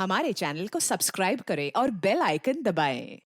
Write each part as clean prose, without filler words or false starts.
हमारे चैनल को सब्सक्राइब करें और बेल आइकन दबाएं।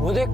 वो देख।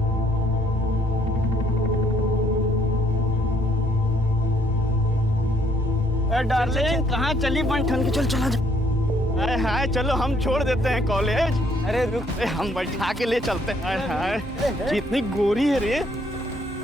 डार्लिंग कहाँ चली बंठन की? चल चला जा। हाय हाय चलो हम छोड़ देते हैं कॉलेज। अरे रुक। हम बैठा के ले चलते हैं। हाय हाय कितनी गोरी है रे।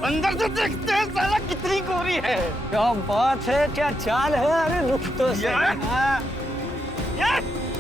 अंदर से देखते हैं साला कितनी गोरी है। क्या बात है, क्या चाल है। अरे रुक तो सही।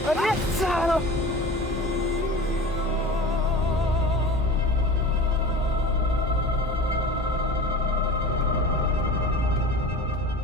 अरे साला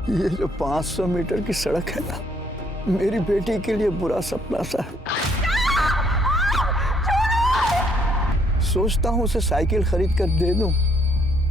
ये जो 500 मीटर की सड़क है ना, मेरी बेटी के लिए बुरा सपना सा है। सोचता हूँ उसे साइकिल खरीद कर दे दूं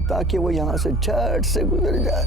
ताकि वो यहाँ से झट से गुजर जाए,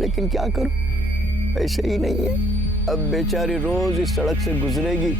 लेकिन क्या करूं, पैसे ही नहीं है। अब बेचारी रोज इस सड़क से गुजरेगी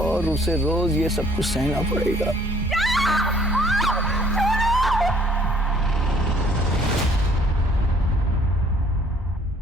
और उसे रोज ये सब कुछ सहना पड़ेगा।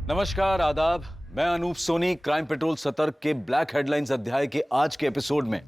नमस्कार, आदाब। मैं अनूप सोनी क्राइम पेट्रोल सतर्क के ब्लैक हेडलाइंस अध्याय के आज के एपिसोड में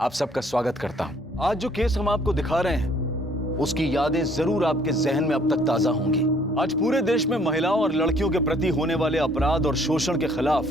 आप सबका स्वागत करता हूं। आज जो केस हम आपको दिखा रहे हैं उसकी यादें जरूर आपके जहन में अब तक ताजा होंगी। आज पूरे देश में महिलाओं और लड़कियों के प्रति होने वाले अपराध और शोषण के खिलाफ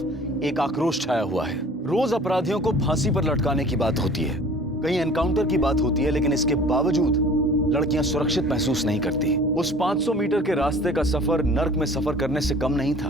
एक आक्रोश छाया हुआ है। रोज अपराधियों को फांसी पर लटकाने की बात होती है, कहीं एनकाउंटर की बात होती है, लेकिन इसके बावजूद लड़कियां सुरक्षित महसूस नहीं करती। उस 500 मीटर के रास्ते का सफर नर्क में सफर करने से कम नहीं था।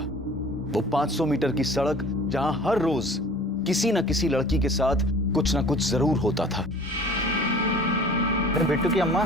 वो 500 मीटर की सड़क जहां हर रोज किसी न किसी लड़की के साथ कुछ ना कुछ जरूर होता था। अरे बिट्टू की अम्मा,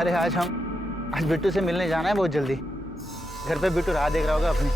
अरे आज बिट्टू से मिलने जाना है बहुत जल्दी। घर पे बिट्टू राह देख रहा होगा अपनी,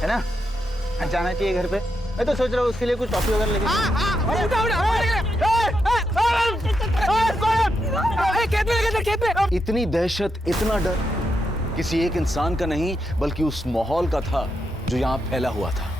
है ना? आज जाना चाहिए घर पे। मैं तो सोच रहा हूँ उसके लिए कुछ टॉफी वगैरह लेके। इतनी दहशत, इतना डर किसी एक इंसान का नहीं बल्कि उस माहौल का था जो यहां फैला हुआ था।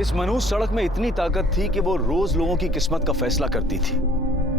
इस मनुष्य सड़क में इतनी ताकत थी कि वो रोज लोगों की किस्मत का फैसला करती थी।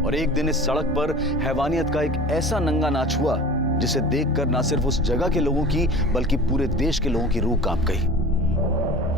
और एक दिन इस सड़क पर हैवानियत का एक ऐसा नंगा नाच हुआ जिसे देखकर ना सिर्फ उस जगह के लोगों की बल्कि पूरे देश के लोगों की रूह कांप गई।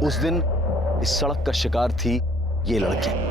उस दिन इस सड़क का शिकार थी ये लड़की।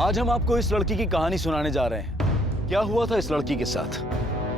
आज हम आपको इस लड़की की कहानी सुनाने जा रहे हैं। क्या हुआ था इस लड़की के साथ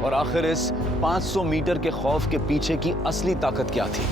और आखिर इस 500 मीटर के खौफ के पीछे की असली ताकत क्या थी।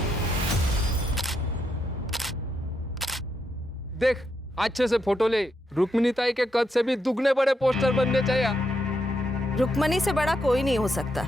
देख, अच्छे से फोटो ले। रुक्मिणी ताई के कद से भी दुगने बड़े पोस्टर बनने चाहिए। रुक्मणी से बड़ा कोई नहीं हो सकता,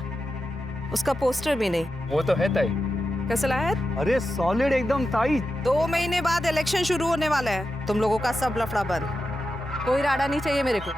उसका पोस्टर भी नहीं। वो तो है ताई। कैसा लगा है? अरे सॉलिड एकदम ताई। 2 महीने बाद इलेक्शन शुरू होने वाला है, तुम लोगों का सब लफड़ा बंद। कोई राडा नहीं चाहिए मेरे को।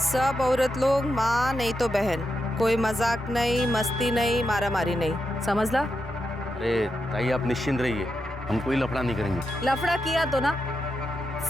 सब औरत लोग माँ नहीं तो बहन, कोई मजाक नहीं, मस्ती नहीं, मारामारी नहीं, समझ ला? अरे ताई आप निश्चिंत रहिए, हम कोई लफड़ा नहीं करेंगे। लफड़ा किया तो ना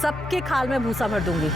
सबके खाल में भूसा भर दूंगी।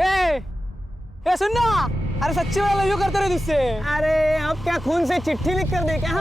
ए सुनना, अरे सच्ची वाला लव यू करते रहे तुझसे। अरे अब क्या खून से चिट्ठी लिख कर दे क्या?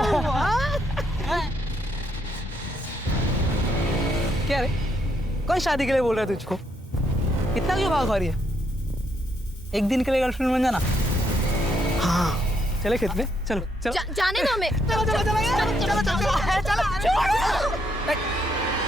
क्या रे, कौन शादी के लिए बोल रहा है तुझको? इतना क्यों भाग खा रही है? एक दिन के लिए गर्लफ्रेंड बन जाना। हाँ चले खेत में, चलो चलो। जाने दो हमें। चलो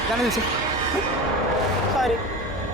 जाने दीजिए। Sorry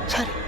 sorry.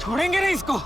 छोड़ेंगे नहीं इसको।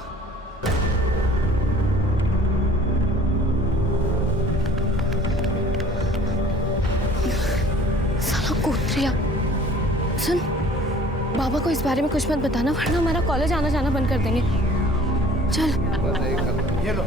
साला कोत्रिया। सुन, बाबा को इस बारे में कुछ मत बताना वरना हमारा कॉलेज आना जाना बंद कर देंगे। चल। ये लो।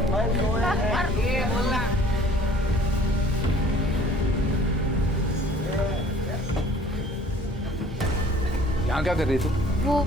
यहाँ क्या कर रही तू? वो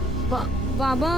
बाबा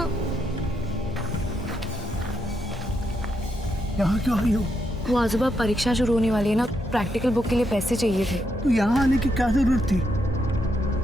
यहाँ क्यों आई हो? वो आजूबा परीक्षा शुरू होने वाली है ना, प्रैक्टिकल बुक के लिए पैसे चाहिए थे। तू यहाँ आने की क्या जरूरत थी?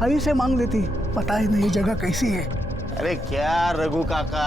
आई से मांग लेती, पता ही नहीं जगह कैसी है। अरे क्या रघु काका,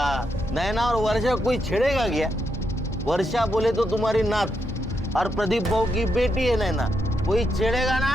नैना और वर्षा कोई छेड़ेगा क्या? वर्षा बोले तो तुम्हारी नात और प्रदीप बहू की बेटी है नैना, कोई छेड़ेगा ना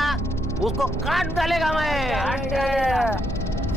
उसको काट डालेगा मैं।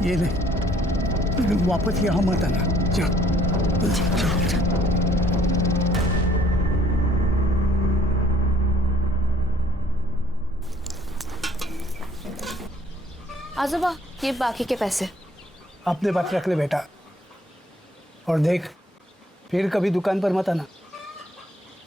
ये ले, लेकिन वापस यहाँ मत आना। जा, जा। आजूबा ये बाकी के पैसे अपने पास रख ले बेटा, और देख फिर कभी दुकान पर मत आना।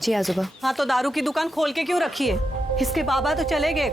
जी आजूबा। हाँ तो दारू की दुकान खोल के क्यों रखी है? इसके बाबा तो चले गए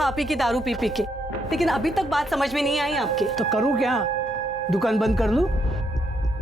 हापी की दारू पी पी के, लेकिन अभी तक बात समझ में नहीं आई आपके। तो करूँ क्या? दुकान बंद कर लूं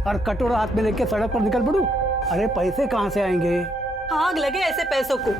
और कटोरा हाथ में लेके सड़क पर निकल पड़ूं? अरे पैसे कहाँ से आएंगे? आग लगे ऐसे पैसों को।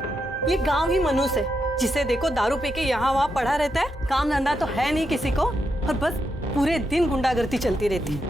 ये गांव ही मनुष्य है, जिसे देखो दारू पी के यहाँ वहाँ पड़ा रहता है, काम धंधा तो है नहीं किसी को, और बस पूरे दिन गुंडागर्दी चलती रहती है।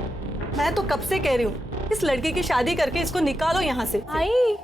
मैं तो कब से कह रही हूँ इस लड़की की शादी करके इसको निकालो यहाँ से। आई,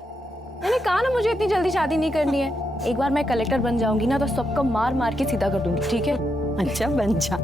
मैंने कहा ना मुझे इतनी जल्दी शादी नहीं करनी है। एक बार मैं कलेक्टर बन जाऊंगी ना तो सबको मार मार के सीधा कर दूंगी, ठीक है? अच्छा बन जा,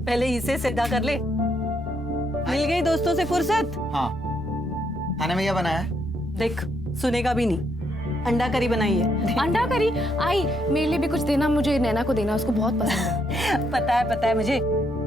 पहले इसे सीधा कर ले। मिल गई दोस्तों से फुर्सत? हाँ, खाने में क्या बनाया? देख सुनेगा भी नहीं। अंडा करी बनाई है। अंडा करी? आई मेरे लिए भी कुछ देना, मुझे नैना को देना, उसको बहुत पसंद है। पता है मुझे,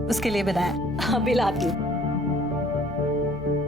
उसके लिए बनाया। अभी लाती हूँ।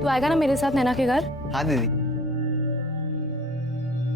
तू आएगा ना मेरे साथ नैना के घर? हाँ दीदी।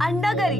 अंडा करी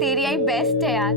तेरी आई बेस्ट है यार।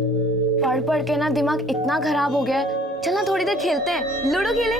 पढ़ पढ़ के ना दिमाग इतना खराब हो गया है, चल ना थोड़ी देर खेलते हैं, लूडो खेले।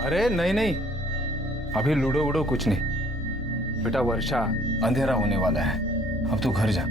अरे नहीं, अभी लूडो वूडो कुछ नहीं। बेटा वर्षा, अंधेरा होने वाला है, अब तू घर जा।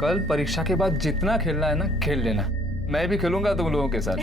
कल परीक्षा के बाद जितना खेलना है ना खेल लेना, मैं भी खेलूंगा तुम लोगों के साथ।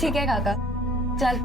ठीक है काका, चल।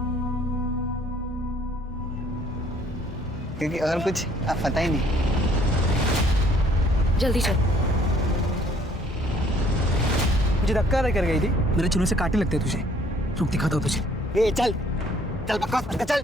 क्योंकि और कुछ पता ही नहीं। जल्दी चल। मुझे धक्का कर गई थी, मेरे चुनू से काटे लगते हैं तुझे। रुक, दिखाता हूँ तुझे। ए चल चल बकवास मत कर, चल।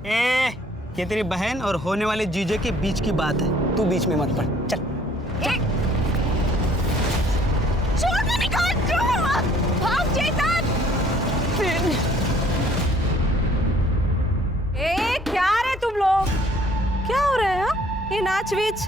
ये तेरी बहन और होने वाले जीजे के बीच की बात है, तू बीच में मत पड़। चल भाग चेतन। क्या रे तुम लोग, क्या हो रहा है? हाँ? ये नाच वीच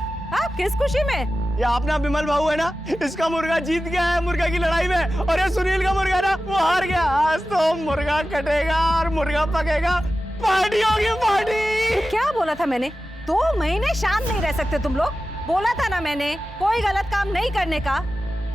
किस खुशी में? ये अपना विमल भाऊ है ना, इसका मुर्गा जीत गया है मुर्गा की लड़ाई में, और ये सुनील का मुर्गा ना वो हार गया। आज तो मुर्गा कटेगा और मुर्गा पकेगा, पार्टी होगी पार्टी। क्या बोला था मैंने? 2 महीने शांत नहीं रह सकते तुम लोग? बोला था ना मैंने कोई गलत काम नहीं करने का।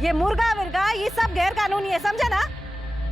ये मुर्गा विर्गा ये सब गैर कानूनी है, समझा ना?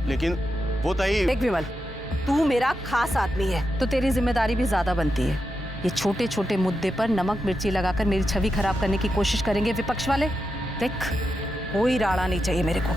लेकिन वो तई देख विमल, तू मेरा खास आदमी है तो तेरी जिम्मेदारी भी ज्यादा बनती है। ये छोटे छोटे मुद्दे पर नमक मिर्ची लगाकर मेरी छवि खराब करने की कोशिश करेंगे विपक्ष वाले। देख कोई राड़ा नहीं चाहिए मेरे को।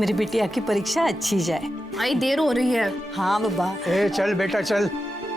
मेरी बिटिया की परीक्षा अच्छी जाए। आई देर हो रही है। हाँ बाबा। ए चल बेटा चल,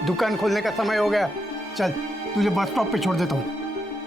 दुकान खोलने का समय हो गया। चल तुझे बस स्टॉप पे छोड़ देता हूँ।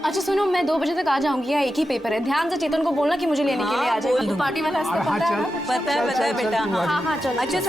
अच्छा सुनो, मैं 2 बजे तक आ जाऊंगी, यहाँ एक ही पेपर है। ध्यान से चेतन को बोलना कि मुझे लेने के लिए आ जाए। पार्टी वाला रास्ता पता है? पता है बेटा। हाँ चलो। अच्छा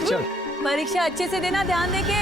चल परीक्षा अच्छे से देना, ध्यान देके।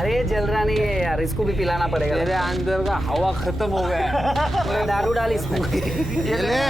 अरे जल रहा नहीं है यार, इसको भी पिलाना पड़ेगा। तेरे अंदर का हवा खत्म हो गया है। दारू डाल इसमें। ये ले,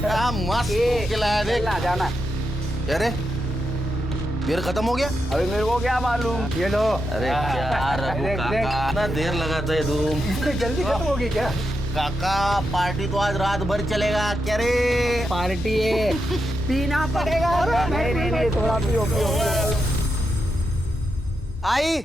क्या मस्त खिलाया देख। जाना। अरे बियर खत्म हो गया? अभी मेरे को क्या मालूम। ये लो। अरे क्या रघु काका, इतना देर लगाता है तुम। जल्दी खत्म होगी क्या? काका पार्टी तो आज रात भर चलेगा क्या रे? पार्टी है, पीना पड़ेगा। नहीं थोड़ा पियो। आई,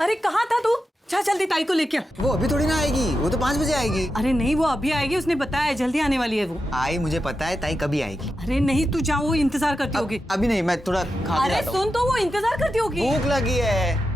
अरे कहाँ था तू? जा जल्दी ताई को लेके आ। वो अभी थोड़ी ना आएगी, वो तो 5 बजे आएगी। अरे नहीं वो अभी आएगी, उसने बताया जल्दी आने वाली है वो। आई मुझे पता है ताई कभी आएगी। अरे नहीं तू जा, वो इंतजार करती होगी। अभी नहीं, मैं थोड़ा खा के अरे आता हूँ। सुन तो वो इंतजार करती होगी। भूख लगी है।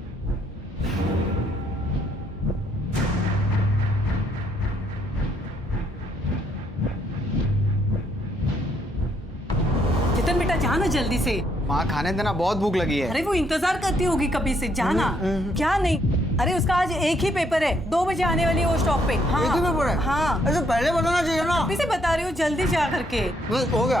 चेतन बेटा जाना जल्दी से। माँ खाने देना, बहुत भूख लगी है। अरे वो इंतजार करती होगी कभी से, जाना। क्या नहीं अरे उसका आज एक ही पेपर है, 2 बजे आने वाली है वो स्टॉप पे। हाँ एक ही पेपर है? हाँ ऐसे पहले बताना चाहिए ना। अभी से बता रही हूँ, जल्दी जा करके हो गया।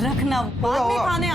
रखना, बाद में खाने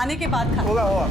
आने के बाद खा। होगा होगा।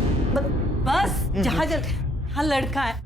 बस जहाँ जल्दी। हाँ लड़का है।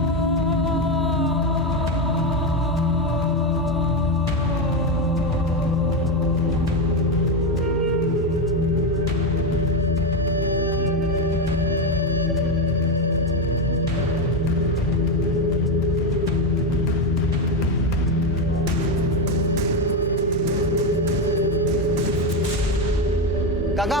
काका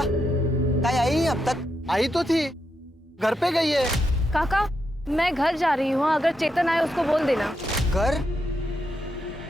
ताई आई नहीं अब तक? आई तो थी, घर पे गई है। काका मैं घर जा रही हूँ, अगर चेतन आए उसको बोल देना। घर?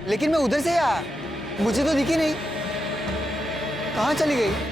लेकिन मैं उधर से आया, मुझे तो दिखी नहीं। कहाँ चली गई?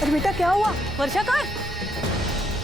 अरे बेटा क्या हुआ? वर्षा कहाँ है?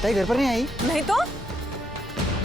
ताई घर पर नहीं आई? नहीं तो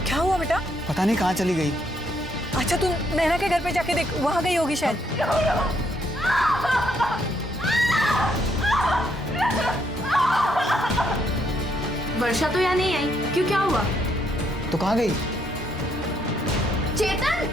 क्या हुआ बेटा? पता नहीं कहाँ चली गई। अच्छा तू नैना के घर पे जाके देख, वहां गई होगी शायद। वर्षा तो यहाँ नहीं आई, क्यों क्या हुआ? तो कहाँ गई? चेतन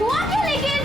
हुआ क्या लेकिन?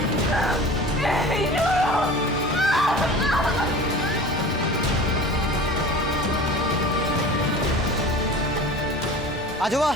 आजोबा,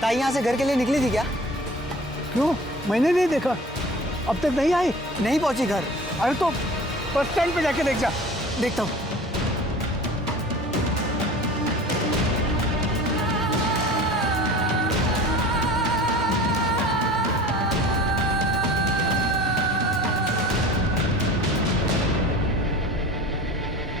ताई यहाँ से घर के लिए निकली थी क्या? क्यों? मैंने नहीं देखा, अब तक नहीं आई। नहीं पहुंची घर। अरे तो बस स्टैंड पे जाके देख जा। देखता हूँ।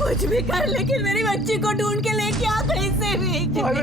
कुछ भी कर, लेकिन मेरी बच्ची को ढूंढ के लेके आ कहीं से भी। अरे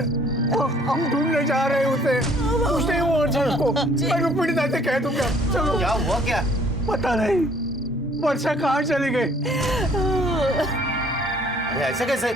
हम ढूंढने जा रहे हैं उसे, कुछ नहीं हुआ वर्षा को। मैं रुक्मिणी दादी कह दूंगा। चलो। क्या हुआ क्या? पता नहीं वर्षा कहाँ चली गई। अरे ऐसे कैसे?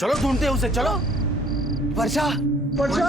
चलो ढूंढते हैं उसे, चलो। वर्षा, वर्षा,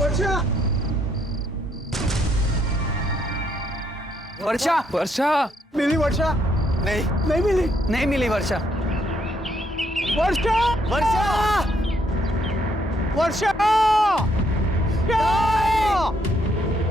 वर्षा, वर्षा, वर्षा मिली वर्षा? नहीं, नहीं मिली। नहीं मिली वर्षा। वर्षा, वर्षा, वर्षा,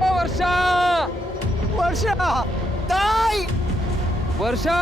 वर्षा वर्षा, ताई, वर्षा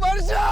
वर्षा।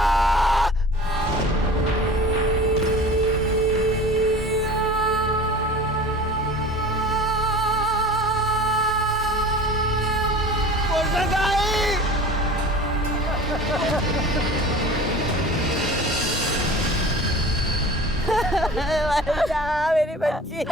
मेरी बच्ची।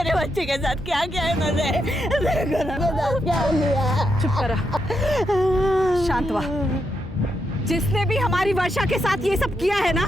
मेरे बच्चे के साथ क्या किया है मैंने? मेरे घर के साथ क्या किया? चुप करा, शांत हुआ। जिसने भी हमारी वर्षा के साथ ये सब किया है ना,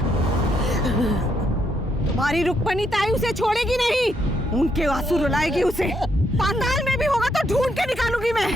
तुम्हारी रुक्मणी ताई उसे छोड़ेगी नहीं। उनके आंसू रुलाएगी उसे। पाताल में भी होगा तो ढूंढ के निकालूंगी मैं।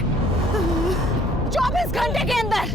24 घंटे के अंदर,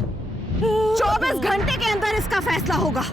24 घंटे के अंदर इसका फैसला होगा।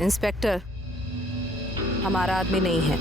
इंस्पेक्टर, हमारा आदमी नहीं है।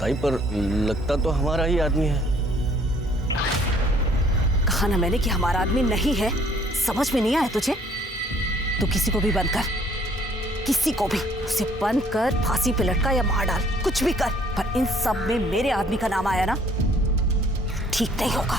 ताई, पर लगता तो हमारा ही आदमी है। कहा ना मैंने कि हमारा आदमी नहीं है। समझ में नहीं आया तुझे? तू किसी को भी बंद कर, किसी को भी उसे बंद कर, फांसी पे लटका या मार डाल, कुछ भी कर, पर इन सब में मेरे आदमी का नाम आया ना, ठीक नहीं होगा।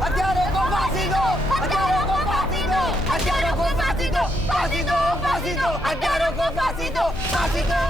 हत्यारे को फांसी दो, हत्यारों को फांसी दो, हत्यारों को फांसी दो, फांसी दो, फांसी दो, हत्यारों को फांसी दो, फांसी दो।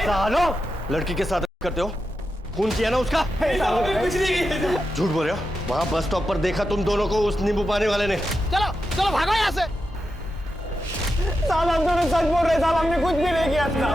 सालो, लड़की के साथ करते हो? खून किया ना उसका? झूठ बोल रहे हो? वहाँ बस स्टॉप पर देखा तुम दोनों को उस नींबू पानी वाले ने। चलो चलो भागो यहाँ से। साहब, हम दोनों सच बोल रहे हैं साहब, हमने कुछ भी नहीं किया था।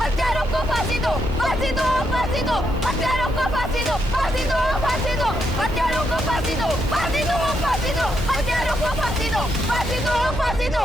हत्यारों को फांसी दो, फांसी दो, फांसी दो, हत्यारों को फांसी दो, फांसी दो, फांसी दो, हत्यारों को फांसी दो, फांसी दो, फांसी दो, हत्यारों को फांसी दो, फांसी दो, फांसी दो।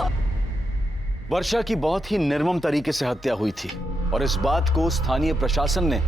वर्षा की बहुत ही निर्मम तरीके से हत्या हुई थी और इस बात को स्थानीय प्रशासन ने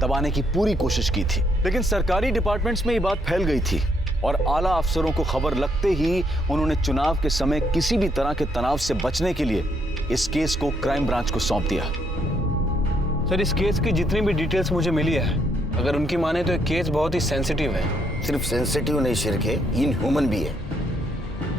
दबाने की पूरी कोशिश की थी, लेकिन सरकारी डिपार्टमेंट्स में ये बात फैल गई थी और आला अफसरों को खबर लगते ही उन्होंने चुनाव के समय किसी भी तरह के तनाव से बचने के लिए इस केस को क्राइम ब्रांच को सौंप दिया। सर, इस केस की जितनी भी डिटेल्स मुझे मिली है, अगर उनकी माने तो ये केस बहुत ही सेंसिटिव है। सिर्फ सेंसिटिव नहीं शिरके, इनह्यूमन भी है।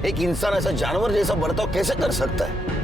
एक इंसान ऐसा जानवर जैसा बर्ताव कैसे कर सकता है?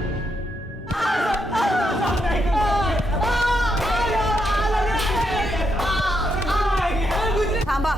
थांबा।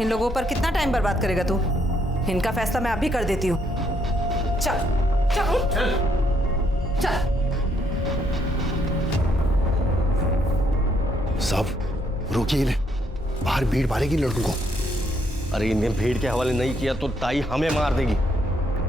इन लोगों पर कितना टाइम बर्बाद करेगा तू? इनका फैसला मैं अभी कर देती हूँ। चल चल चल। साहब रोकिए इन्हें, बाहर भीड़ मारेगी लड़कों को। अरे इन्हें भीड़ के हवाले नहीं किया तो ताई हमें मार देगी।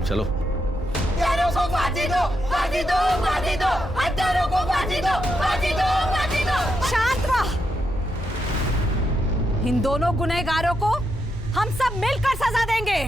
चलो। हत्यारों को फांसी दो, फांसी दो, फांसी दो, हत्यारों को फांसी दो, फांसी दो, फांसी दो। शांत रह। इन दोनों गुनहगारों को हम सब मिलकर सजा देंगे।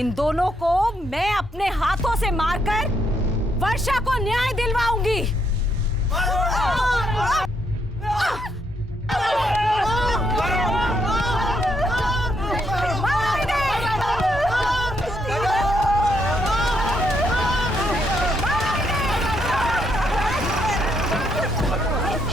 इन दोनों को मैं अपने हाथों से मारकर वर्षा को न्याय दिलवाऊंगी।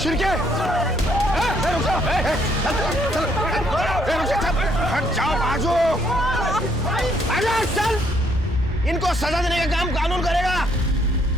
शिरके, चल, इनको सजा देने का काम कानून करेगा।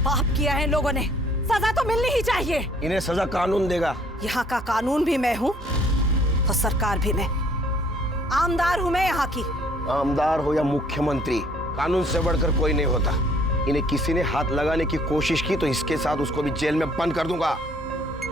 पाप किया है इन लोगों ने, सजा तो मिलनी ही चाहिए। इन्हें सजा कानून देगा। यहाँ का कानून भी मैं हूँ और सरकार भी मैं। आमदार हूँ मैं यहाँ की। आमदार हो या मुख्यमंत्री, कानून से बढ़कर कोई नहीं होता। इन्हें किसी ने हाथ लगाने की कोशिश की तो इसके साथ उसको भी जेल में बंद कर दूंगा,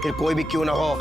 फिर कोई भी क्यों ना हो।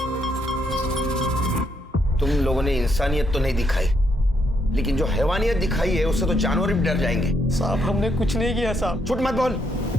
तुम लोगों ने इंसानियत तो नहीं दिखाई, लेकिन जो हैवानियत दिखाई है उससे तो जानवर भी डर जाएंगे। साहब, हमने कुछ नहीं किया साहब। झूठ मत बोल।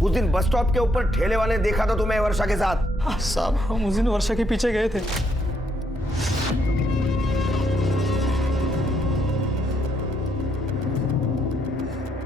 उस दिन बस स्टॉप के ऊपर ठेले वाले ने देखा था तुम्हें वर्षा के साथ। साहब, हम उस दिन वर्षा के पीछे गए थे।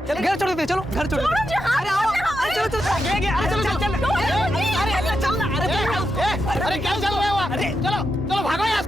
चलो घर छोड़ दे, चलो घर छोड़ दे। अरे आओ, अरे चलो चलो, अरे चलो चल, अरे चल ना, अरे क्या चल रहा है वहाँ? अरे चलो चलो भागो यहाँ।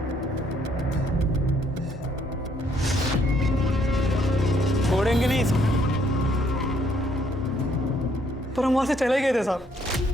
छोड़ेंगे नहीं इसको। पर हम वहां से चले गए थे साहब।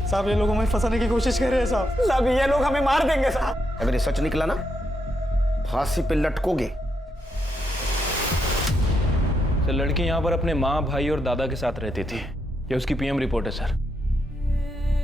साहब, ये लोग हमें फंसाने की कोशिश कर रहे हैं साहब। साहब, ये लोग हमें मार देंगे साहब। अगर ये सच निकला ना, फांसी पे लटकोगे। सर, लड़की यहाँ पर अपने माँ, भाई और दादा के साथ रहती थी। ये उसकी पीएम रिपोर्ट है सर।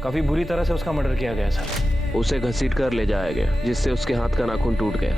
काफी बुरी तरह से उसका मर्डर किया गया सर। उसे घसीट कर ले जाया गया, जिससे उसके हाथ का नाखून टूट गया।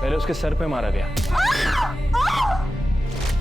पहले उसके सर पे मारा गया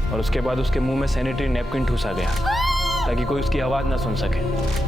और उसके बाद उसके मुंह में सैनिटरी नैपकिन ठूसा गया ताकि कोई उसकी आवाज़ ना सुन सके।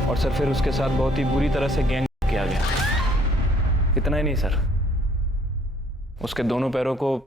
और सर फिर उसके साथ बहुत ही बुरी तरह से गैंग किया गया। इतना ही नहीं सर, उसके दोनों पैरों को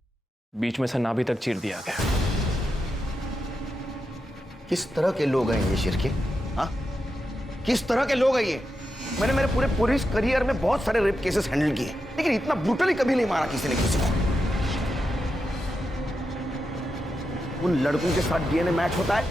बीच में से नाभि तक चीर दिया गया। किस तरह के लोग हैं ये शिरके? हाँ, किस तरह के लोग हैं ये? मैंने मेरे पूरे पुलिस करियर में बहुत सारे रेप केसेस हैंडल किए, लेकिन इतना ब्रूटली कभी नहीं मारा किसी ने किसी को। उन लड़कों के साथ डीएनए मैच होता है?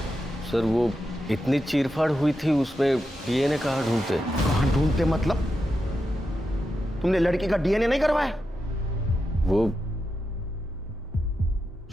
सर वो इतनी चीरफाड़ हुई थी, उसमें डीएनए कहाँ ढूंढते? कहाँ ढूंढते मतलब? तुमने लड़की का डीएनए नहीं करवाया? वो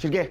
शिरके,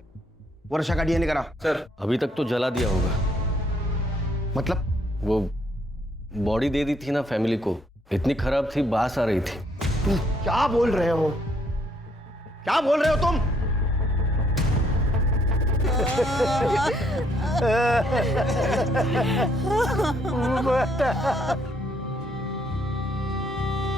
वर्षा का डीएनए करा। सर अभी तक तो जला दिया होगा। मतलब? वो बॉडी दे दी थी ना फैमिली को, इतनी खराब थी, बास आ रही थी। तुम क्या बोल रहे हो? क्या बोल रहे हो तुम?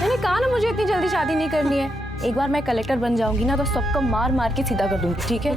मैंने कहा ना मुझे इतनी जल्दी शादी नहीं करनी है। एक बार मैं कलेक्टर बन जाऊंगी ना तो सबको मार मार के सीधा कर दूंगी, ठीक है?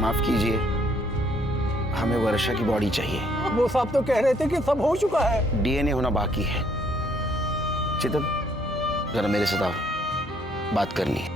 माफ कीजिए, हमें वर्षा की बॉडी चाहिए। वो साहब तो कह रहे थे कि सब हो चुका है। डीएनए होना बाकी है। चेतन, जरा मेरे साथ आओ, बात करनी है।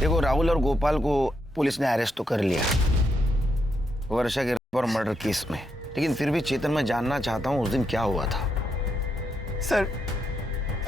देखो, राहुल और गोपाल को पुलिस ने अरेस्ट तो कर लिया वर्षा के रेप और मर्डर केस में, लेकिन फिर भी चेतन, मैं जानना चाहता हूँ उस दिन क्या हुआ था। सर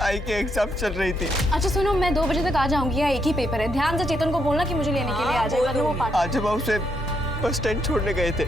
आई के एग्जाम चल रही थी। अच्छा सुनो, मैं 2 बजे तक आ जाऊंगी, यहाँ एक ही पेपर है। ध्यान से चेतन को बोलना कि मुझे लेने के लिए आ जाएगा। वो आज हम उसे बस स्टैंड छोड़ने गए थे।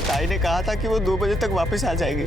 ताई ने कहा था कि वो 2 बजे तक वापस आ जाएगी,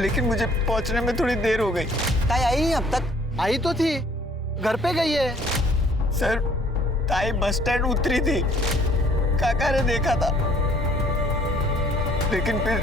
लेकिन मुझे पहुंचने में थोड़ी देर हो गई। ताई आई नहीं अब तक? आई तो थी, घर पे गई है। सर ताई बस स्टैंड उतरी थी, काका ने देखा था, लेकिन फिर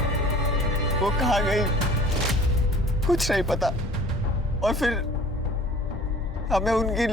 वो कहाँ गई कुछ नहीं पता। और फिर हमें उनकी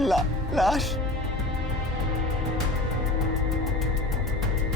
लाश।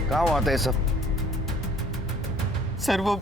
कहाँ हुआ था ये सब? सर वो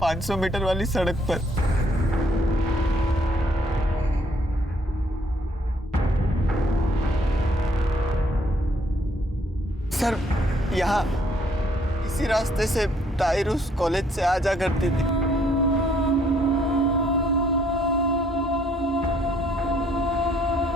500 मीटर वाली सड़क पर। सर यहाँ इसी रास्ते से ताहिर उस कॉलेज से आ जा करती थी।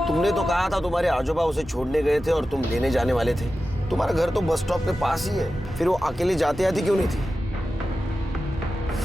तुमने तो कहा था तुम्हारे आजोबा उसे छोड़ने गए थे और तुम लेने जाने वाले थे। तुम्हारा घर तो बस स्टॉप के पास ही है, फिर वो अकेले जाते आती क्यों नहीं थी?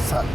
सर,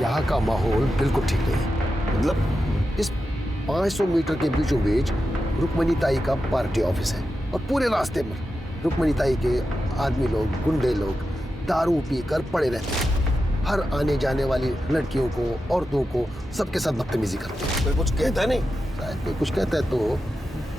यहाँ का माहौल बिल्कुल ठीक नहीं है। मतलब? इस 500 मीटर के बीचों बीच रुक्मणी ताई का पार्टी ऑफिस है और पूरे रास्ते में रुक्मणी ताई के आदमी लोग, गुंडे लोग दारू पीकर पड़े रहते हैं। हर आने जाने वाली लड़कियों को, औरतों को, सबके साथ बदतमीजी करते हैं। कोई कुछ कहता नहीं? शायद कोई कुछ कहता है तो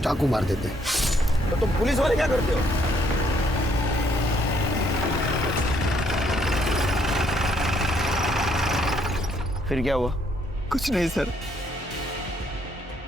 चाकू मार देते हैं। तो तुम पुलिस वाले क्या करते हो? फिर क्या हुआ? कुछ नहीं सर,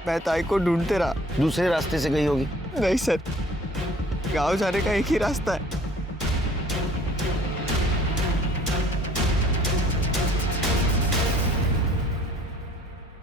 मैं ताई को ढूंढते रहा। दूसरे रास्ते से गई होगी? नहीं सर, गांव जाने का एक ही रास्ता है।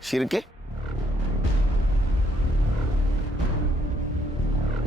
शिरके,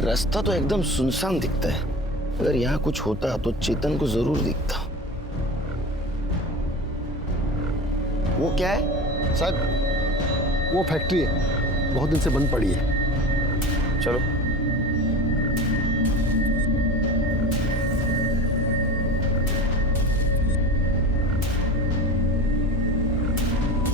रास्ता तो एकदम सुनसान दिखता है। अगर यहाँ कुछ होता तो चेतन को जरूर दिखता। वो क्या है? सर, वो फैक्ट्री है, बहुत दिन से बंद पड़ी है। चलो।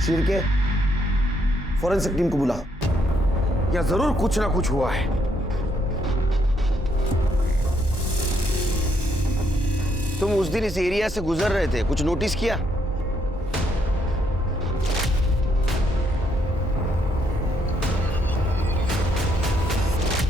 शिरके, फॉरेंसिक टीम को बुला। यहाँ जरूर कुछ ना कुछ हुआ है। तुम उस दिन इस एरिया से गुजर रहे थे, कुछ नोटिस किया?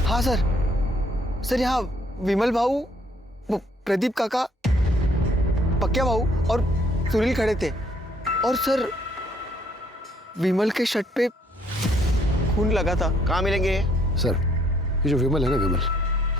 हाँ सर, सर यहाँ विमल भाऊ, वो प्रदीप काका, पक्या भाऊ और सुनील खड़े थे। और सर विमल के शर्ट पे खून लगा था। कहाँ मिलेंगे? सर, ये जो विमल है ना, विमल,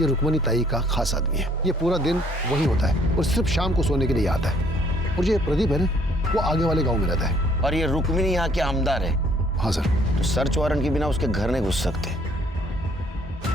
ये रुक्मणी ताई का खास आदमी है। ये पूरा दिन वही होता है और सिर्फ शाम को सोने के लिए आता है। और ये प्रदीप है ना, वो आगे वाले गांव में रहता है। और ये रुक्मिणी यहाँ के आमदार है? हाँ सर। तो सर्च वारंट के बिना उसके घर नहीं घुस सकते।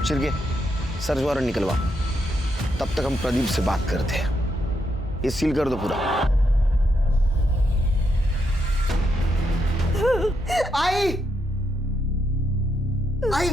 शिरके, सर्च वारंट निकलवा, तब तक हम प्रदीप से बात करते हैं। ये सील कर दो पूरा। आई, आई,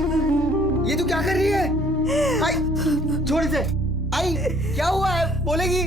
ये तू क्या कर रही है? आई, छोड़ इसे। आई, क्या हुआ है? बोलेगी?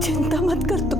चिंता मत कर तू,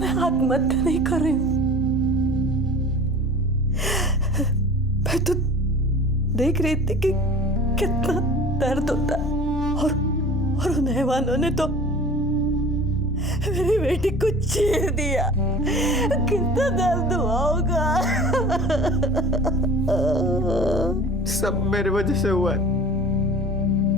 मैं आत्महत्या नहीं कर रही हूं। मैं तो देख रही थी कि कितना दर्द होता है और उन हैवानों ने तो मेरी बेटी को चीर दिया। कितना दर्द हुआ होगा। सब मेरे वजह से हुआ है।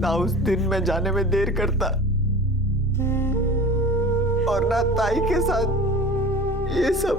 ना उस दिन मैं जाने में देर करता और ना ताई के साथ ये सब।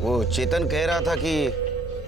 वो चेतन कह रहा था कि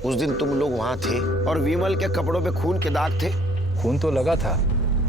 उस दिन तुम लोग वहां थे और विमल के कपड़ों पे खून के दाग थे। खून तो लगा था,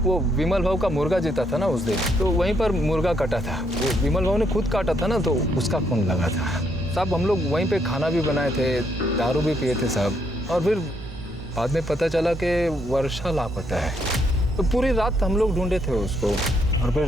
वो विमल भाऊ का मुर्गा जीता था ना उस दिन, तो वहीं पर मुर्गा कटा था। वो विमल भाऊ ने खुद काटा था ना, तो उसका खून लगा था साहब। हम लोग वहीं पे खाना भी बनाए थे, दारू भी पिए थे साहब। और फिर बाद में पता चला कि वर्षा लापता है, तो पूरी रात हम लोग ढूंढे थे उसको और फिर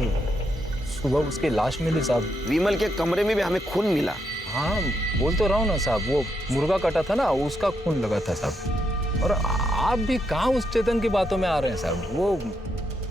सुबह उसकी लाश मिली साहब। विमल के कमरे में भी हमें खून मिला। हाँ, बोल तो रहा हूँ ना साहब, वो मुर्गा कटा था ना, उसका खून लगा था साहब। और आप भी कहाँ उस चेतन की बातों में आ रहे हैं साहब?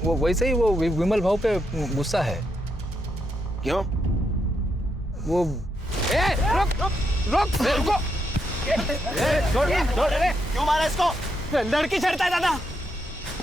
वो वैसे ही वो विमल भाव पे गुस्सा है। क्यों? वो रुको। क्यों मारा इसको? लड़की चढ़ता है दादा,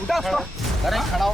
उठा उसको। अरे खड़ा हो।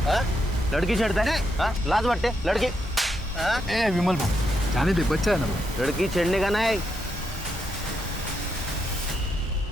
लड़की चढ़ता है? हाँ, लाज बट्टे लड़की। ए विमल भाव, जाने दे, बच्चा है ना वो। लड़की चढ़ने का ना है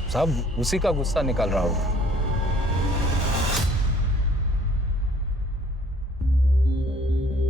साहब, उसी का गुस्सा निकाल रहा होगा।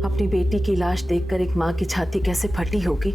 अपनी बेटी की लाश देखकर एक माँ की छाती कैसे फटी होगी,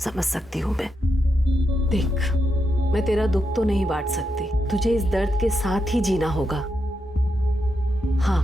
समझ सकती हूँ मैं। देख, मैं तेरा दुख तो नहीं बांट सकती, तुझे इस दर्द के साथ ही जीना होगा। हाँ,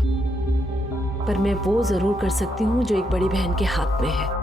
पर मैं वो जरूर कर सकती हूँ जो एक बड़ी बहन के हाथ में है।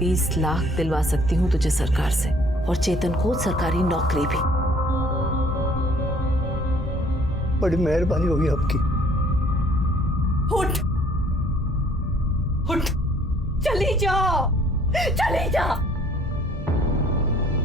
20 लाख दिलवा सकती हूँ तुझे सरकार से, और चेतन को सरकारी नौकरी भी। बड़ी मेहरबानी होगी आपकी। उठ, उठ, चली जा।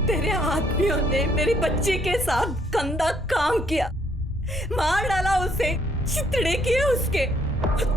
तेरे आदमियों ने मेरी बच्ची के साथ गंदा काम किया, मार डाला उसे, चितड़े किए उसके।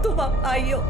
तुम अब आई हो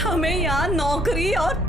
हमें यहाँ नौकरी और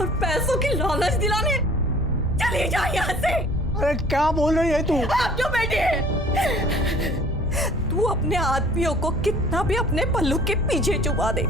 पैसों की लालच दिलाने। चली जा यहाँ से। अरे क्या बोल रही है तू? आप जो बैठे हैं, तू अपने आदमियों को कितना भी अपने पल्लू के पीछे छुपा दे,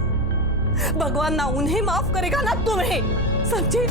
भगवान ना उन्हें माफ करेगा ना तुम्हें, समझे?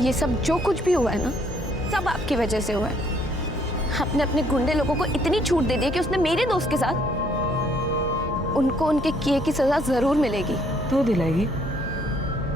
ये सब जो कुछ भी हुआ है ना, सब आपकी वजह से हुआ है। आपने अपने गुंडे लोगों को इतनी छूट दे दी कि उसने मेरे दोस्त के साथ, उनको उनके किए की सजा जरूर मिलेगी। तो दिलाएगी?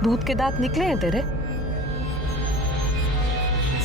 दूध के दांत निकले हैं तेरे?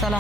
चला।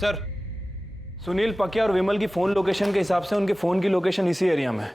सर, सुनील पकिया और विमल की फोन लोकेशन के हिसाब से उनके फोन की लोकेशन इसी एरिया में है।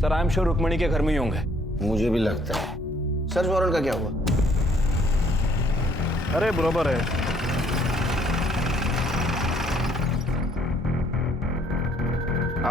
Sir, I am sure Rukmani के घर में ही होंगे। मुझे भी लगता है। सर्च वारंट का क्या हुआ? अरे बराबर है।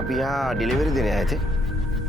आप यहाँ डिलीवरी देने आए थे?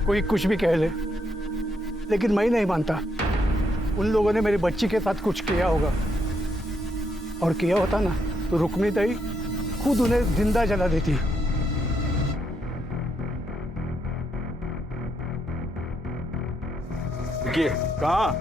कोई कुछ भी कह ले, लेकिन मैं नहीं मानता उन लोगों ने मेरी बच्ची के साथ कुछ किया होगा। और किया होता ना तो रुक्मिणी ताई खुद उन्हें जिंदा जला देती। कहाँ?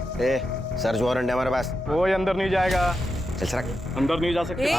सर्च वारंट है हमारे पास। वो अंदर नहीं जाएगा। चल सरक। अंदर नहीं जा सकते।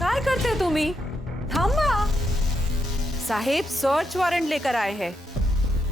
काय करते तुम्ही? थांबा साहेब, सर्च वारंट लेकर आए हैं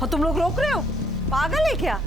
और तुम लोग रोक रहे हो? पागल है क्या?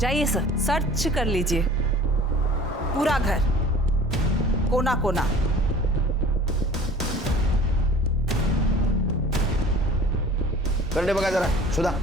जाइए सर, सर्च कर लीजिए पूरा घर, कोना कोना। करने बगा जरा सुधा।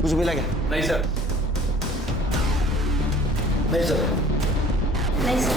कुछ मिला क्या? नहीं सर। नहीं सर। नहीं सर।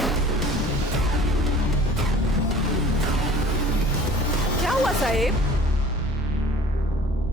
क्या हुआ साहेब?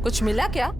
कुछ मिला क्या?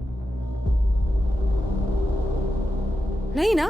नहीं ना,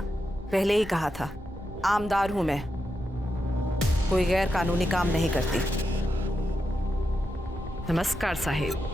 पहले ही कहा था, आमदार हूं मैं, कोई गैर कानूनी काम नहीं करती। नमस्कार साहेब।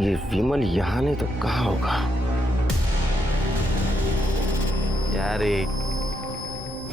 ये विमल यहाँ नहीं तो कहाँ होगा? यार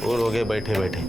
और हो गए बैठे बैठे,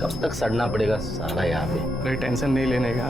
कब तक सड़ना पड़ेगा सारा यहाँ पे। अरे टेंशन नहीं लेने का,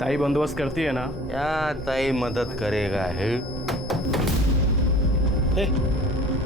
ताई बंदोबस्त करती है ना। क्या ताई मदद करेगा है?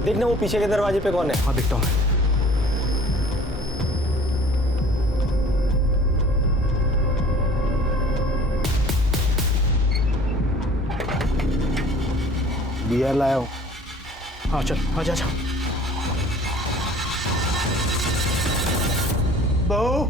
देखना वो पीछे के दरवाजे पे कौन है। हाँ दिखता हूँ। बियर लाया हूँ। हाँ चल, आजा जा। बहू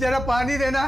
जरा पानी देना।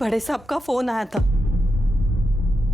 बड़े साहब का फोन आया था,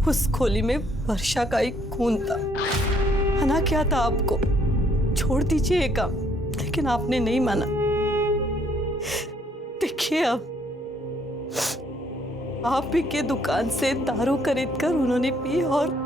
उस खोली में वर्षा का एक खून था। मना किया था आपको, छोड़ दीजिए ये काम, लेकिन आपने नहीं माना। देखिए अब आप ही के दुकान से दारू खरीदकर उन्होंने पी और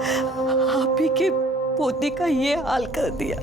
आप ही के पोते का ये हाल कर दिया।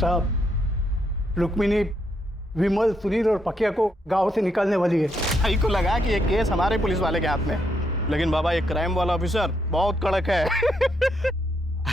साहब, रुक्मिणी विमल, सुनील और पकिया को गांव से निकालने वाली है। ताई को लगा कि ये केस हमारे पुलिस वाले के हाथ में, लेकिन बाबा ये क्राइम वाला ऑफिसर बहुत कड़क है।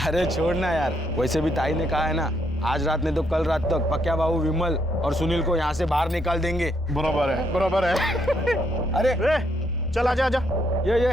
अरे छोड़ना यार, वैसे भी ताई ने कहा है ना, आज रात नहीं तो कल रात तक पक्या बाबू विमल और सुनील को यहाँ से बाहर निकाल देंगे। बराबर है, बराबर है। अरे चल आजा आजा। ये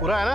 पूरा है ना?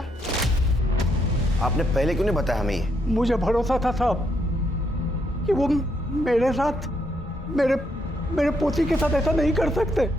आपने पहले क्यों नहीं बताया हमें ये? मुझे भरोसा था साहब कि वो मेरे साथ, मेरे पोती के साथ ऐसा नहीं कर सकते।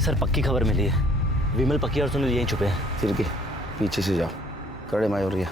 सर पक्की खबर मिली है, विमल, पक्की और सुनील यहीं छुपे हैं। फिर के पीछे से जाओ, कड़े माई और गया।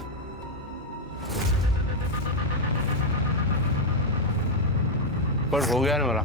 पर हो गया ना मेरा।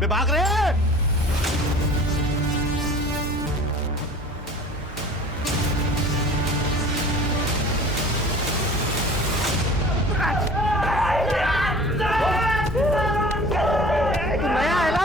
बे भाग रहे हैं। नया है ना,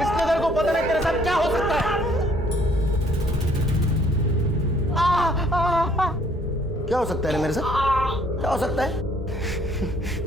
इसलिए तेरे को पता नहीं तेरे साथ क्या हो सकता है। क्या हो सकता है रे मेरे साथ? क्या हो सकता है?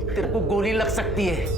तेरे को गोली लग सकती है,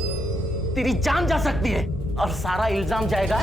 तेरी जान जा सकती है और सारा इल्जाम जाएगा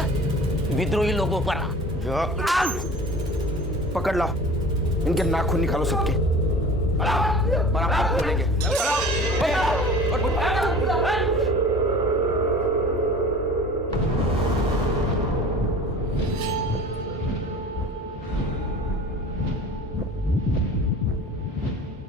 विद्रोही लोगों पर। पकड़ लो, इनके नाखून निकालो सबके। बराबर बोलेंगे।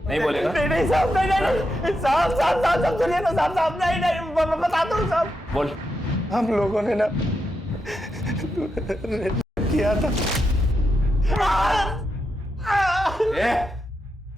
नहीं बोलेगा? नहीं साहब नहीं साहब साहब साहब साहब सुनिए ना साहब साहब नहीं बता दो साहब। बोल। हम लोगों ने ना किया था।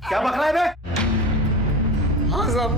क्या बक रहा है बे? हाँ साहब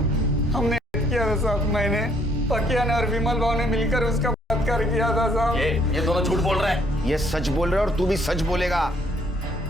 हमने किया था साहब। मैंने पकिया ने और विमल भाव ने मिलकर उसका बलात्कार किया था साहब। ये दोनों झूठ बोल रहे हैं। ये सच बोल रहे हैं और तू भी सच बोलेगा।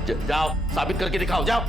जाओ साबित करके दिखाओ, जाओ।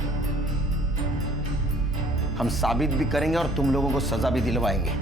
हम साबित भी करेंगे और तुम लोगों को सजा भी दिलवाएंगे।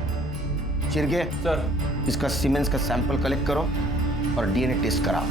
चिरगे सर, इसका सीमेंस का सैंपल कलेक्ट करो और डीएनए टेस्ट कराओ।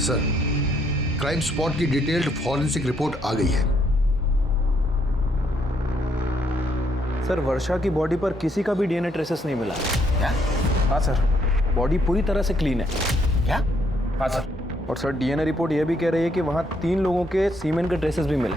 सर, क्राइम स्पॉट की डिटेल्ड फॉरेंसिक रिपोर्ट आ गई है। सर वर्षा की बॉडी पर किसी का भी डीएनए ट्रेसेस नहीं मिला। क्या? हाँ सर, बॉडी पूरी तरह से क्लीन है। क्या? हाँ सर। और सर डीएनए रिपोर्ट यह भी कह रही है कि वहाँ 3 लोगों के सीमेन के ट्रेसेस भी मिले,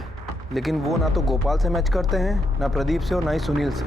लेकिन वो ना तो गोपाल से मैच करते हैं, ना प्रदीप से और ना ही सुनील से।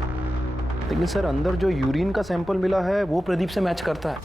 लेकिन सर अंदर जो यूरिन का सैंपल मिला है वो प्रदीप से मैच करता है।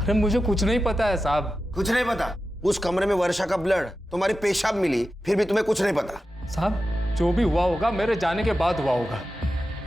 अरे मुझे कुछ नहीं पता है साहब। कुछ नहीं पता? उस कमरे में वर्षा का ब्लड, तुम्हारी पेशाब मिली, फिर भी तुम्हें कुछ नहीं पता? साहब जो भी हुआ होगा मेरे जाने के बाद हुआ होगा।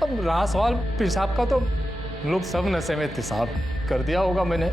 अब रहा सवाल पेशाब का, तो लोग सब नशे में थे साहब, कर दिया होगा मैंने।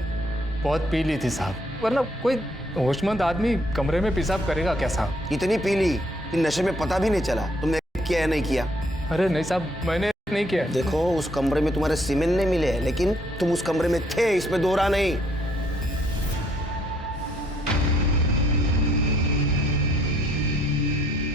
बहुत पी ली थी साहब, वरना कोई होशमंद आदमी कमरे में पेशाब करेगा क्या साहब? इतनी पी ली कि नशे में पता भी नहीं चला तुमने किया या नहीं किया? अरे नहीं साहब, मैंने नहीं किया। देखो उस कमरे में तुम्हारे सीमेन नहीं मिले, लेकिन तुम उस कमरे में थे, इसमें दो राह नहीं।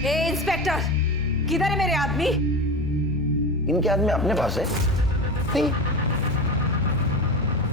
ए इंस्पेक्टर, किधर है मेरे आदमी? इनके आदमी अपने पास है। नहीं।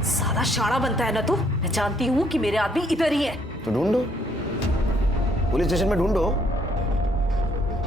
साला शाड़ा बनता है ना तू। मैं जानती हूँ कि मेरे आदमी इधर ही है। तो ढूंढो, पुलिस स्टेशन में ढूंढो।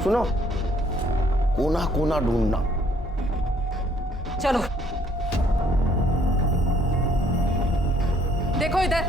सुनो, कोना कोना ढूंढना। चलो देखो इधर।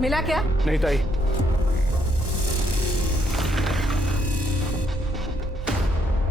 मिला क्या? नहीं ताई।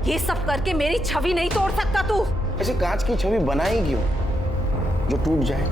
ये सब करके मेरी छवि नहीं तोड़ सकता तू। ऐसी कांच की छवि बनाई क्यों जो टूट जाए?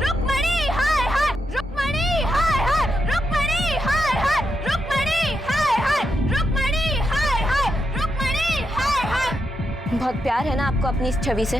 रुक्मणी हाय हाय, रुक्मणी हाय हाय, रुक्मणी हाय हाय, रुक्मणी हाय हाय, रुक्मणी हाय हाय, रुक्मणी हाय हाय। बहुत प्यार है ना आपको अपनी इस छवि से।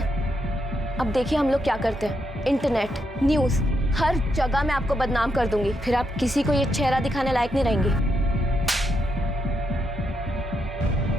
अब देखिए हम लोग क्या करते हैं, इंटरनेट, न्यूज़, हर जगह मैं आपको बदनाम कर दूंगी, फिर आप किसी को ये चेहरा दिखाने लायक नहीं रहेंगी।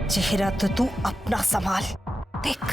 चेहरा तो तू अपना संभाल, देख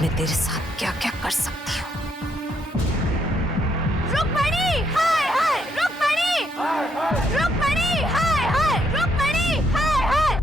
मैं तेरे साथ क्या क्या कर सकती हूँ। रुक्मणी हाय हाय, रुक्मणी रुक्मणी हाय हाय, रुक्मणी हाय हाय।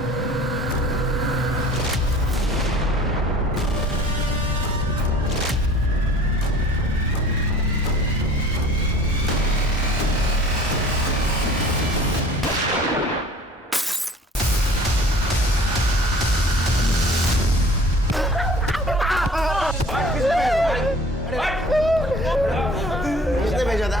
किसने भेजा था?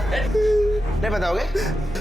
नहीं बताओगे?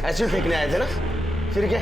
एसिड फेंकने आए थे ना? फिर क्या?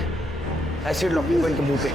एसिड लो इनके मुंह पे।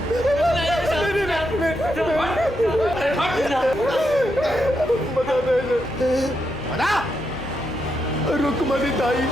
बता। रुक्मणी ताई।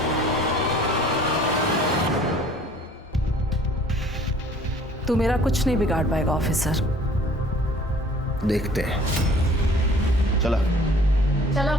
तू मेरा कुछ नहीं बिगाड़ पाएगा ऑफिसर। देखते हैं। चलो चलो।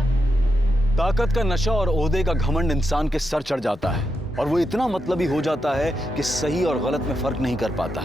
ताकत का नशा और ओहदे का घमंड इंसान के सर चढ़ जाता है और वो इतना मतलबी हो जाता है कि सही और गलत में फर्क नहीं कर पाता,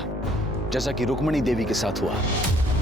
जैसा कि रुक्मणी देवी के साथ हुआ।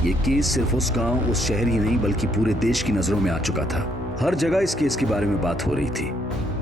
ये केस सिर्फ उस गांव, उस शहर ही नहीं बल्कि पूरे देश की नजरों में आ चुका था। हर जगह इस केस के बारे में बात हो रही थी,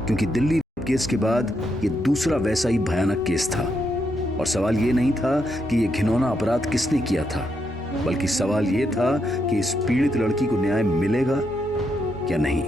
क्योंकि दिल्ली केस के बाद ये दूसरा वैसा ही भयानक केस था। और सवाल ये नहीं था कि ये घिनौना अपराध किसने किया था, बल्कि सवाल ये था कि इस पीड़ित लड़की को न्याय मिलेगा या नहीं।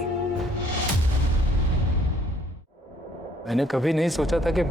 मैंने कभी नहीं सोचा था कि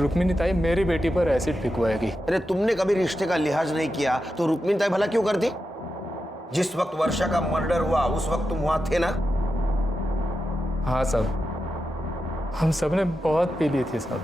रुक्मिणी ताई मेरी बेटी पर एसिड फेंकवाएगी। अरे तुमने कभी रिश्ते का लिहाज नहीं किया तो रुक्मिणी ताई भला क्यों करती? जिस वक्त वर्षा का मर्डर हुआ उस वक्त तुम वहां थे ना? हाँ साहब, हम सब ने बहुत पी ली थी साहब।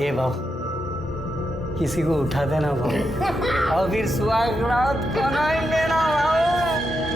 ए भाव, किसी को उठा देना भाव, और फिर सुहाग रात मनाएंगे ना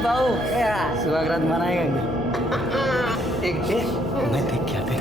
भाव। भाव सुहाग रात मनाएंगे एक दे, मैं देख क्या दे।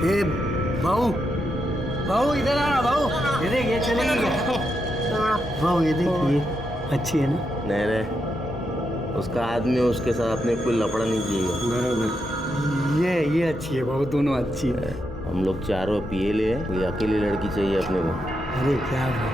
ए भाऊ, भाऊ इधर आना भाऊ, ये देख ये चलेगी क्या? भाऊ ये देख, ये अच्छी है ना? नहीं रे, उसका आदमी उसके साथ अपने कोई लफड़ा नहीं किया। बराबर, ये अच्छी है भाऊ, दोनों अच्छी है। हम लोग चारों पिए ले, कोई अकेली लड़की चाहिए अपने को। अरे क्या भाऊ,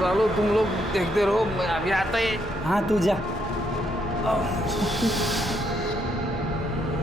सालो तुम लोग देखते रहो, मैं अभी आता ही। हाँ तू जा।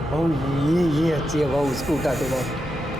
भाऊ ये अच्छी है भाऊ, उसको उठा दे भाऊ।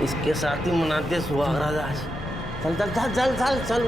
इसके साथ ही मनाते सुहाग रात आज। चल चल चल चल चल चल।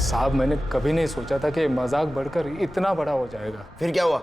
साहब मैंने कभी नहीं सोचा था कि मजाक बढ़कर इतना बड़ा हो जाएगा। फिर क्या हुआ?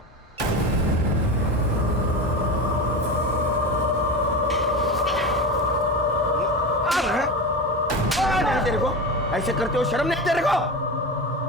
तेरे को ऐसे करते हो शर्म नहीं तेरे को?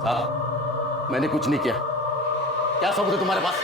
साहब मैंने कुछ नहीं किया। क्या सबूत है तुम्हारे पास?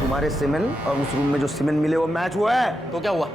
तुम्हारे सीमेंट और उस रूम में जो सीमेंट मिले वो मैच हुआ है। तो क्या हुआ?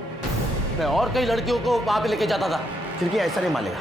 मैं और कई लड़कियों को वहां पे लेके जाता था। फिर क्या ऐसा नहीं मानेगा?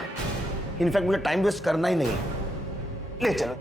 इनफैक्ट मुझे टाइम वेस्ट करना ही नहीं है। ले चलो।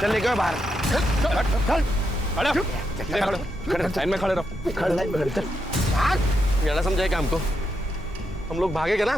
चल लेके आओ बाहर। लाइन में खड़े रहो। ज्यादा समझाए क्या हमको? हम लोग भागेंगे ना,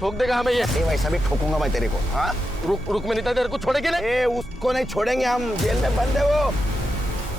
ठोक देगा हमें ये। वैसा भी ठोकूंगा मैं तेरे को। हाँ रुक में नहीं था, तेरे को छोड़ेंगे नहीं। उसको नहीं छोड़ेंगे हम, जेल में बंद है वो।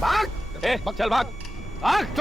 भाग। चल भाग। हालत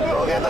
में हो गया था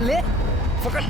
ले पकड़।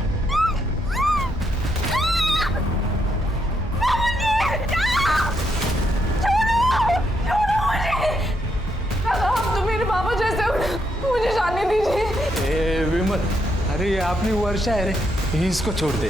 तो मेरे पापा जैसे हो, मुझे जाने दीजिए। ए विमल, अरे ये अपनी वर्षा है रे, इसको छोड़ दे।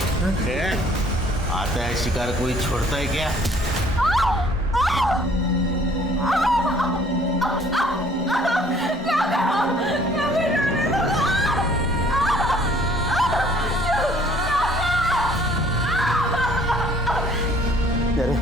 आता है शिकार, कोई छोड़ता है क्या? अरे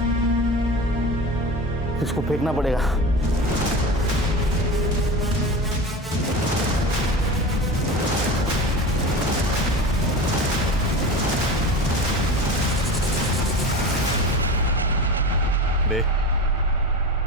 इसको फेंकना पड़ेगा।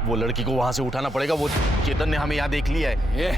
वो लड़की को वहां से उठाना पड़ेगा। वो चेतन ने हमें यहाँ देख लिया है। ये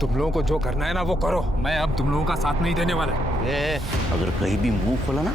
तुम लोगों को जो करना है ना वो करो, मैं अब तुम लोगों का साथ नहीं देने वाला। अगर कहीं भी मुंह खोला ना,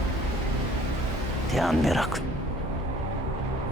ध्यान में रख,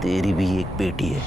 तेरी भी एक बेटी है।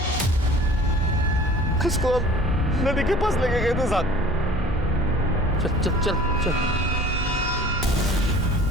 इसको नदी के पास लेके गए थे साथ। चल चल चल चल।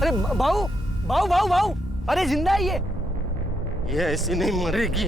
अरे भाऊ भाऊ भाऊ भाऊ, अरे जिंदा है ये ऐसी नहीं मरेगी।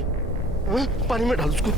पानी में डाल उसको।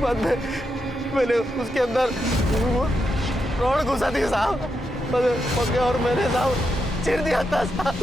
बाद में मैंने उसके अंदर रॉड घुसा दी साहब, पके और मैंने साहब चिर दिया था साहब।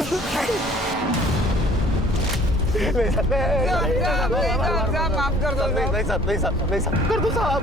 माफ कर दो। नहीं साहब कर दो साहब।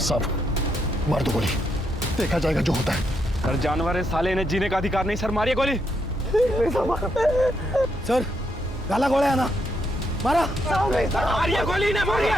सब मार दो गोली, देखा जाएगा जो होता है। सर जानवर है साले, इन्हें जीने का अधिकार नहीं। सर मारिए गोली। सर गाला गोला है ना, मारा। मारिए गोली, ने मारिए।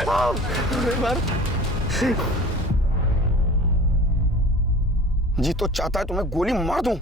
जी तो चाहता है तो मैं गोली मार दूं,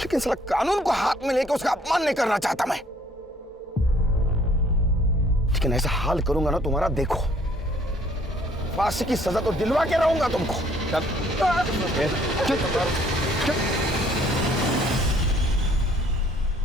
लेकिन साला कानून को हाथ में लेकर उसका अपमान नहीं करना चाहता मैं। लेकिन ऐसा हाल करूंगा ना तुम्हारा, देखो फांसी की सजा तो दिलवा के रहूंगा तुमको।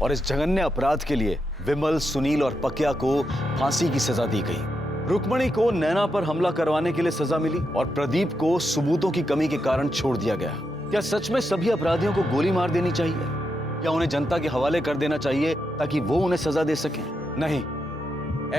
और इस जघन्य अपराध के लिए विमल, सुनील और पकिया को फांसी की सजा दी गई। रुक्मणी को नैना पर हमला करवाने के लिए सजा मिली और प्रदीप को सबूतों की कमी के कारण छोड़ दिया गया। क्या सच में सभी अपराधियों को गोली मार देनी चाहिए? क्या उन्हें जनता के हवाले कर देना चाहिए ताकि वो उन्हें सजा दे सकें? नहीं,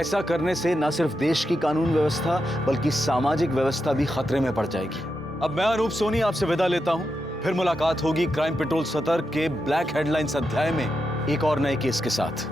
ऐसा करने से न सिर्फ देश की कानून व्यवस्था बल्कि सामाजिक व्यवस्था भी खतरे में पड़ जाएगी। अब मैं अनूप सोनी आपसे विदा लेता हूं। फिर मुलाकात होगी क्राइम पेट्रोल सतर्क के ब्लैक हेडलाइंस अध्याय में एक और नए केस के साथ।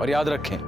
और याद रखें,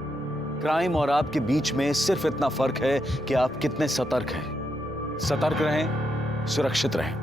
क्राइम और आपके बीच में सिर्फ इतना फर्क है कि आप कितने सतर्क हैं। सतर्क रहें, सुरक्षित रहें।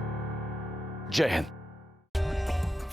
जय Hind.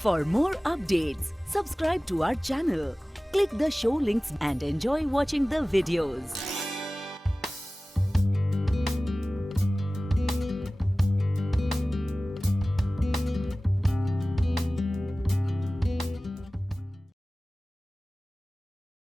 For more updates, subscribe to our channel, click the show links and enjoy watching the videos.